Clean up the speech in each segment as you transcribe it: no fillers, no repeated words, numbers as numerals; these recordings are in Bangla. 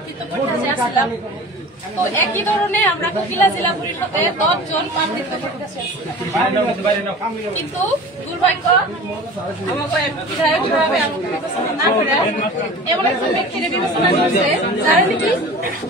প্রার্থিত্ব পরীক্ষা আসছিলাম। তো একই ধরনের আমরা কুমিল্লা জেলা পরিষদে 10 জন প্রার্থিত্ব পরীক্ষা কিন্তু দুর্ভাগ্য আমাকে বিধায়ক হিসাবে আমাকে বিবেচনা না করে এমন একজন ব্যক্তির বিবেচনা করছে যারা নাকি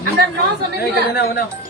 আমরা 9 জনে মিলে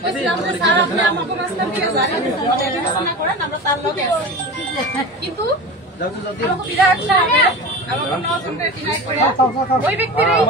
বলছিলাম যে স্যার আপনি আমাকে মাঝখান থেকে জানিয়ে দিচ্ছেন আমাদের বিবেচনা করেন আমরা তার লগে আছি কিন্তু আমাকে বিধায়ক সাহেব আমাকে 9 জনের ডিনাই করে ওই ব্যক্তিরই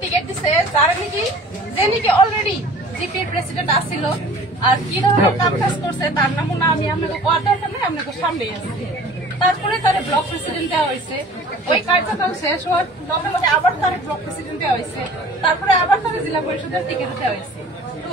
টিকিট দিছে যারা নাকি যে নাকি অলরেডি জিপির প্রেসিডেন্ট আসছিল আর কি ধরনের কাম কাজ করছে তার নমুনা আমি আপনাকে কোয়ার দরকার নেই আপনাকে সামনে আসছি তারপরে তার ব্লক প্রেসিডেন্ট দেওয়া হয়েছে ওই কার্যকাল শেষ হওয়ার লগে লগে আবার তার ব্লক প্রেসিডেন্ট দেওয়া হয়েছে তারপরে আবার তার জেলা পরিষদের টিকিট দেওয়া হয়েছে তো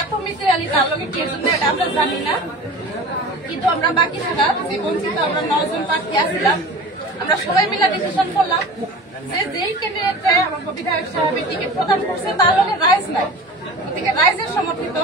এত মিত্রালি তার লগে কি জন্য এটা আমরা জানি না কিন্তু আমরা বাকি থাকা যে বঞ্চিত আমরা 9 জন প্রার্থী আসছিলাম আমরা সবাই মিলে ডিসিশন করলাম যে যেই ক্যান্ডিডেটে আমাকে বিধায়ক সাহেবের টিকিট প্রদান করছে তার লগে রাইজ নাই গতিকে রাইজের সমর্থিত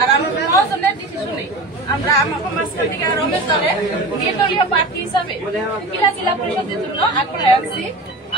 আর আমরা 9 জনের ডিসিশনে আমরা আমাকে মাঝখান থেকে রমেশ দলের নির্দলীয় প্রার্থী হিসাবে কুমিল্লা জেলা পরিষদের জন্য আগ্রহে আছি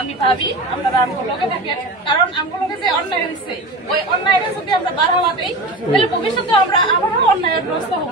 আমি ভাবি আপনারা আমগুলো লগে থাকেন কারণ আমগুলোকে যে অন্যায় হয়েছে ওই অন্যায়টা যদি আমরা বাড়াওয়া দিই তাহলে ভবিষ্যতে আমরা আবারও অন্যায়ের গ্রস্ত হব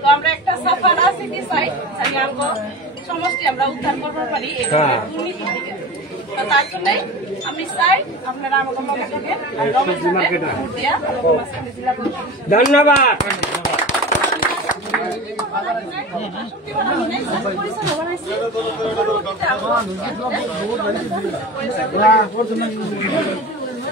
তো আমরা একটা সাফা রাজনীতি চাই জানি আমগো সমষ্টি আমরা উদ্ধার করতে পারি এই দুর্নীতি থেকে তার জন্য আমি চাই আপনারা আমাকে মনে থাকেন ধন্যবাদ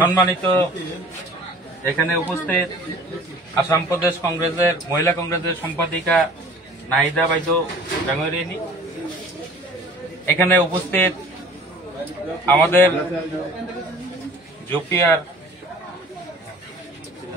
সম্মানিত এখানে উপস্থিত আসাম প্রদেশ কংগ্রেসের মহিলা কংগ্রেসের সম্পাদিকা নাহিদা বাইদো ডাঙ্গরিনী, এখানে উপস্থিত আমাদের জোপিয়ার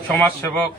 সমাজসেবক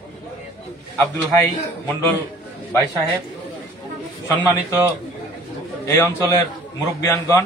আব্দুল হাই মন্ডল ভাই সাহেব, সম্মানিত এই অঞ্চলের মুরব্বিয়ানগণ,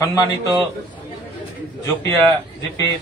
সম্মানিত জোপিয়া জিপির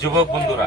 যুবক বন্ধুরা,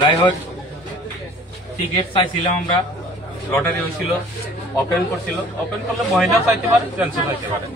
যাই হোক টিকিট চাইছিলাম আমরা, লটারি হয়েছিল, ওপেন করছিল, ওপেন করলে মহিলা চাইতে পারে, জেন্টসও চাইতে পারে,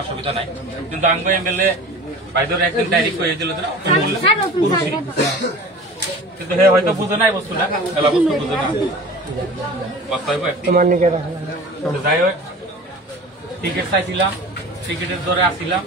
অসুবিধা নাই। কিন্তু আঙ্গো এমএলএ বাইদের একদিন ডাইরেক্ট করে দিল পুরুষই, কিন্তু হে হয়তো বুঝে নাই বস্তুটা, এলা বস্তু বুঝে না, যাই হোক টিকিট চাইছিলাম, টিকিটের দরে আসছিলাম,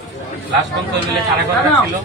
লাস্ট পর্যন্ত এমএলএ সারা কথা ছিল,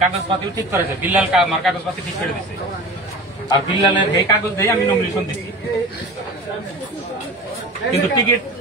কাগজপাতিও ঠিক করেছে, বিল্লাল আমার কাগজপাতি ঠিক করে দিছে, আর বিল্লালের এই কাগজ দিয়ে আমি নমিনেশন দিচ্ছি, কিন্তু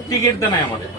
টিকিট দেয় নাই আমাদের,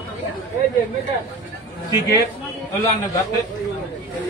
টিকিট হলো আপনার কাছে,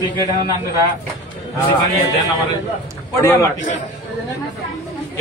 টিকিট এখন আপনারা বানিয়ে দেন আমাদের, ওটাই আমার টিকিট,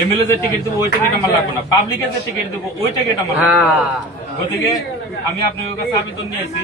এমএলএ যে টিকিট দেবো ওই টিকিট আমার লাগবে না, পাবলিকের যে টিকিট দেবো ওই টিকিট আমার গতিকে আমি আপনার কাছে আবেদন নিয়ে আসি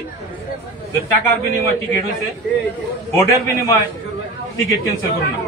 যে টাকার বিনিময়ে টিকিট হয়েছে, ভোটের বিনিময়ে টিকিট ক্যান্সেল করুন না,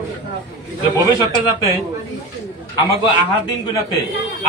যে ভবিষ্যতে যাতে আমাকে আহার দিন গুনাতে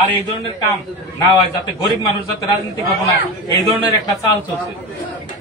আর এই ধরনের কাম না হয়, যাতে গরিব মানুষ যাতে রাজনীতি করবো না, এই ধরনের একটা চাল চলছে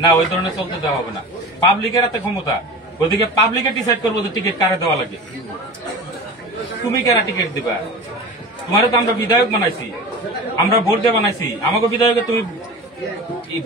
না, ওই ধরনের চলতে দেওয়া হবে না। পাবলিকের হাতে ক্ষমতা, গতিকে পাবলিকে ডিসাইড করবো যে টিকিট কারে দেওয়া লাগে, তুমি কারা টিকিট দিবা, তোমারও তো আমরা বিধায়ক বানাইছি, আমরা ভোট দিয়ে বানাইছি, আমাকে বিধায়কে তুমি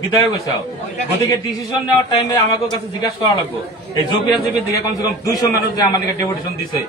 বিধায়ক হয়েছাও, গতিকে ডিসিশন নেওয়ার টাইমে আমাকে কাছে জিজ্ঞাসা করা লাগবো, এই জোপিয়া জিপির দিকে কমসে কম 200 মানুষ যে আমাদেরকে ডেপুটেশন দিছে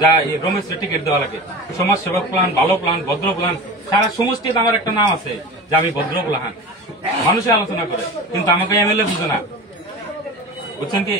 যা রমেশের টিকিট দেওয়া লাগে, সমাজ সেবক প্লান, ভালো প্লান, ভদ্র প্লান, সারা সমষ্টিতে আমার একটা নাম আছে যে আমি ভদ্র প্লান, মানুষে আলোচনা করে, কিন্তু আমাকে এমএলএ বুঝে না, বুঝছেন কি,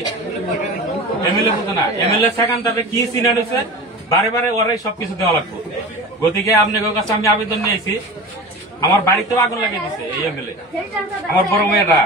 এমএলএ বুঝে না, এমএলএ সেখান তাদের কি সিনার হয়েছে, বারে বারে ওরাই সবকিছু দেওয়া লাগবে, গতিকে আপনাদের কাছে আমি আবেদন নিয়েছি, আমার বাড়িতেও আগুন লাগিয়ে দিচ্ছে এই এমএলএ, আমার বড় মেয়েরা,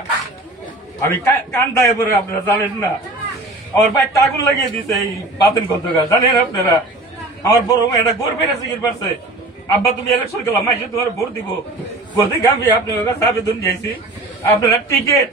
আমি কান্দায় পরে আপনারা জানেন না, আমার বাড়িতে আগুন লাগিয়ে দিচ্ছে এই বাতেন খন্দকার, জানেন আপনারা, আমার বড় মেয়েটা গোর পেরেছে কি পারছে, আব্বা তুমি ইলেকশন করলাম মাইসে তোমার ভোট দিব, গতিকে আমি আপনার কাছে আবেদন নিয়েছি, আপনারা টিকিট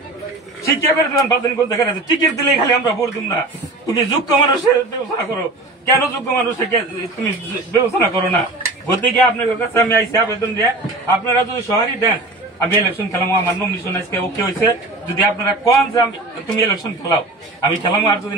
শিক্ষা করে দেবেন, বাতেন খন্দকার আছে, টিকিট দিলে খালি আমরা ভোট দিব না, তুমি যোগ্য মানুষের ব্যবস্থা করো, কেন যোগ্য মানুষের তুমি ব্যবস্থা করো না, গতিকে আপনার কাছে আমি আইসি আবেদন দিয়ে, আপনারা যদি সহারি দেন আমি ইলেকশন খেলাম, আমার নমিনেশন আজকে ওকে হয়েছে, যদি আপনারা কন যে তুমি ইলেকশন খেলাও আমি খেলাম, আর যদি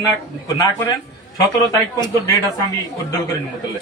না করেন 17 তারিখ পর্যন্ত ডেট আছে, আমি উদ্ধার করে নিব। তাহলে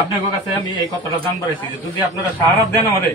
আপনার কাছে আমি এই কথাটা জানবার আছি যে যদি আপনারা সাহারা দেন আমারে,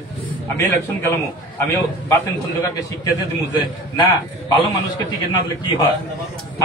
আমি ইলেকশন গেলাম, আমিও বাতেন খন্দকারকে শিক্ষা দিয়ে দিব যে না, ভালো মানুষকে টিকিট না দিলে কি হয়।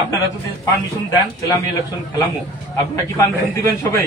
আপনারা যদি পারমিশন দেন তাহলে আমি ইলেকশন খেলামো। আপনারা কি পারমিশন দিবেন সবাই?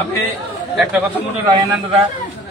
আপনি একটা কথা মনে রাখেন,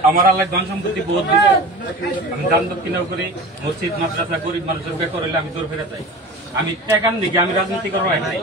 আমার আল্লাহ ধন সম্পত্তি বহুত দিচ্ছে, আমি দান দক্ষিণাও করি, মসজিদ মাদ্রাসা গরিব মানুষের করলে আমি তোর ফেরত যাই। আমি টাকার দিকে আমি রাজনীতি করবো নাই,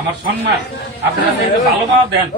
আমার সম্মান আপনারা এই যে ভালোবাসা দেন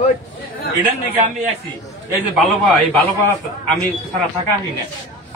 এটার দিকে আমি আছি। এই যে ভালোবাসা, এই ভালোবাসা আমি সারা থাকা আসি না।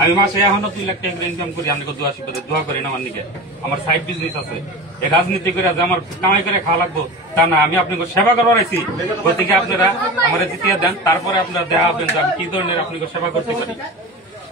আমি মাসে এখনো 2 লাখ টাকা ইনকাম করি, আপনাকে দোয়া শিখতে দোয়া করি না। আমার দিকে আমার সাইড বিজনেস আছে, এই রাজনীতি করে যে আমার কামাই করে খাওয়া লাগবো তা না, আমি আপনাকে সেবা করবার আইছি। গতিকে আপনারা আমার জিতিয়ে দেন, তারপরে আপনারা দেখা হবেন যে আমি কি ধরনের আপনাকে সেবা করতে পারি।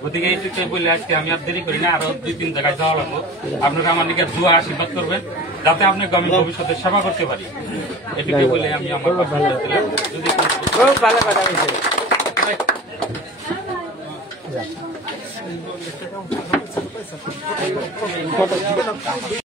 গতিকে এইটুকুই বলে আজকে আমি আর দেরি করি না, আরো 2-3 জায়গায় যাওয়া লাগবো। আপনারা আমার দিকে দোয়া আশীর্বাদ করবেন যাতে আপনাকে আমি ভবিষ্যতে সেবা করতে পারি। এটুকুই বলে আমি আমার যদি খুব ভালো কথা বলছে।